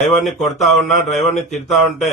డ్రైవర్ని కొడతా ఉన్నా, డ్రైవర్ని తిడతా ఉంటే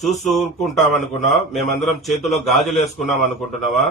చూస్తూ ఊరుకుంటాం అనుకున్నావా? మేమందరం చేతిలో గాజులు వేసుకున్నాం అనుకుంటున్నావా?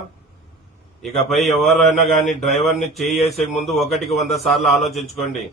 ఇకపై ఎవరైనా గాని డ్రైవర్ని చేసే ముందు 100 సార్లు ఆలోచించుకోండి.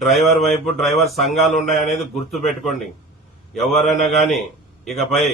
డ్రైవర్ వైపు డ్రైవర్ సంఘాలు ఉన్నాయనేది గుర్తు పెట్టుకోండి. ఎవరైనా గాని ఇకపై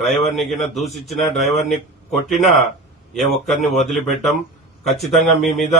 డ్రైవర్ని కింద దూషించినా, డ్రైవర్ని కొట్టినా ఏ ఒక్కరిని వదిలిపెట్టాం. ఖచ్చితంగా మీ మీద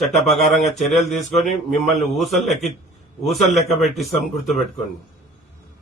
చట్ట ప్రకారంగా చర్యలు తీసుకుని మిమ్మల్ని ఊసలు లెక్క పెట్టిస్తాం. గుర్తుపెట్టుకోండి.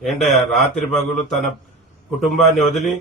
ఏంటయ్యా, రాత్రి పగులు తన కుటుంబాన్ని వదిలి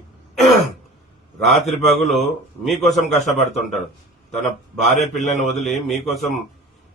రాత్రి పగులు మీకోసం కష్టపడుతుంటాడు. తన భార్య పిల్లల్ని వదిలి మీకోసం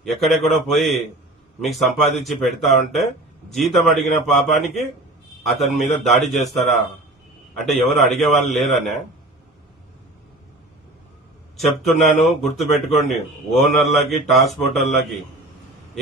ఎక్కడెక్కడో పోయి మీకు సంపాదించి పెడతా ఉంటే జీతం అడిగిన పాపానికి అతని మీద దాడి చేస్తారా? అంటే ఎవరు అడిగేవాళ్ళు లేరనే చెప్తున్నాను. గుర్తుపెట్టుకోండి. ఓనర్లకి, ట్రాన్స్పోర్టర్లకి,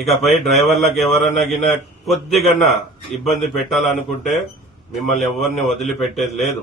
ఇకపై డ్రైవర్లకు ఎవరన్నా గిన కొద్దిగన్నా ఇబ్బంది పెట్టాలనుకుంటే మిమ్మల్ని ఎవరిని వదిలిపెట్టేది లేదు.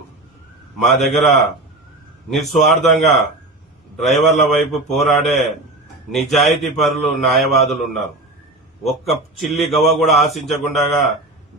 మా దగ్గర నిస్వార్థంగా డ్రైవర్ల వైపు పోరాడే నిజాయితీ పరులు, న్యాయవాదులు ఉన్నారు. ఒక్క చిల్లి గవ్వ కూడా ఆశించకుండా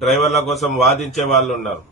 డ్రైవర్ల కోసం వాదించే వాళ్ళు ఉన్నారు.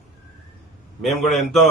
మేము కూడా ఎంతో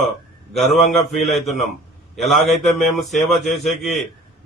గర్వంగా ఫీల్ అవుతున్నాం. ఎలాగైతే మేము సేవ చేసేకి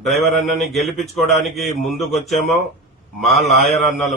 డ్రైవర్ అన్నని గెలిపించుకోవడానికి ముందుకొచ్చామో మా లాయర్లు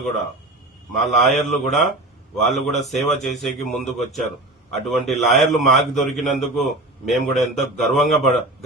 కూడా వాళ్ళు కూడా సేవ చేసేకి ముందుకొచ్చారు. అటువంటి లాయర్లు మాకు దొరికినందుకు మేము కూడా ఎంతో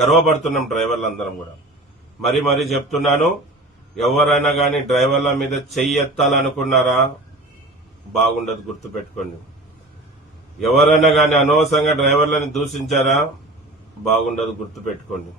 గర్వపడుతున్నాం డ్రైవర్లందరం కూడా. మరీ చెప్తున్నాను, ఎవరైనా గాని డ్రైవర్ల మీద చెయ్యి ఎత్తాలనుకున్నారా బాగుండదు. గుర్తుపెట్టుకోండి. ఎవరైనా గాని అనవసరంగా డ్రైవర్లను దూషించారా బాగుండదు. గుర్తుపెట్టుకోండి.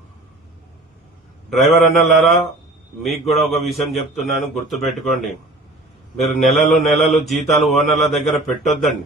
డ్రైవర్ అన్నలారా, మీకు కూడా ఒక విషయం చెప్తున్నాను, గుర్తుపెట్టుకోండి. మీరు నెలలు జీతాలు ఓనర్ల దగ్గర పెట్టొద్దండి.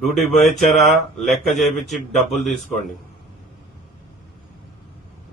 డ్యూటీకి పోయిచ్చారా లెక్క చేపించి డబ్బులు తీసుకోండి.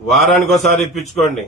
వారానికి ఒకసారి ఇప్పించుకోండి.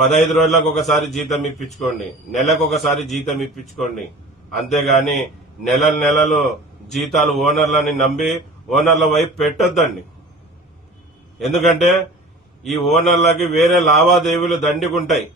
15 రోజులకు ఒకసారి జీతం ఇప్పించుకోండి. నెలకు ఒకసారి జీతం ఇప్పించుకోండి. అంతేగాని నెలలు జీతాలు ఓనర్లని నమ్మి ఓనర్ల వైపు పెట్టొద్దండి. ఎందుకంటే ఈ ఓనర్లకి వేరే లావాదేవీలు దండిగుంటాయి.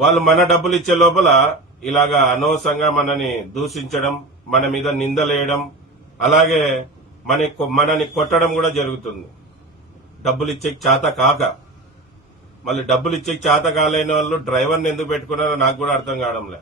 వాళ్ళు మన డబ్బులు ఇచ్చే లోపల ఇలాగా అనవసరంగా మనని దూషించడం, మన మీద నిందలేయడం, అలాగే మనని కొట్టడం కూడా జరుగుతుంది. డబ్బులు ఇచ్చే చేత కాక. మళ్ళీ డబ్బులు ఇచ్చే చేత కాలేని వాళ్ళు డ్రైవర్ని ఎందుకు పెట్టుకున్నారో నాకు కూడా అర్థం కావడంలే.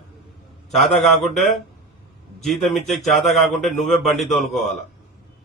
చేత కాకుంటే, జీతం ఇచ్చే చేత కాకుంటే నువ్వే బండి తోలుకోవాలా.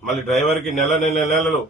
మళ్ళీ డ్రైవర్కి నెలలు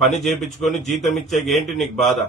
పని చేయించుకొని జీతం ఇచ్చేకి ఏంటి నీకు బాధ?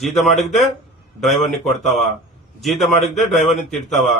జీతం అడిగితే డ్రైవర్ని కొడతావా? జీతం అడిగితే డ్రైవర్ని తిడతావా?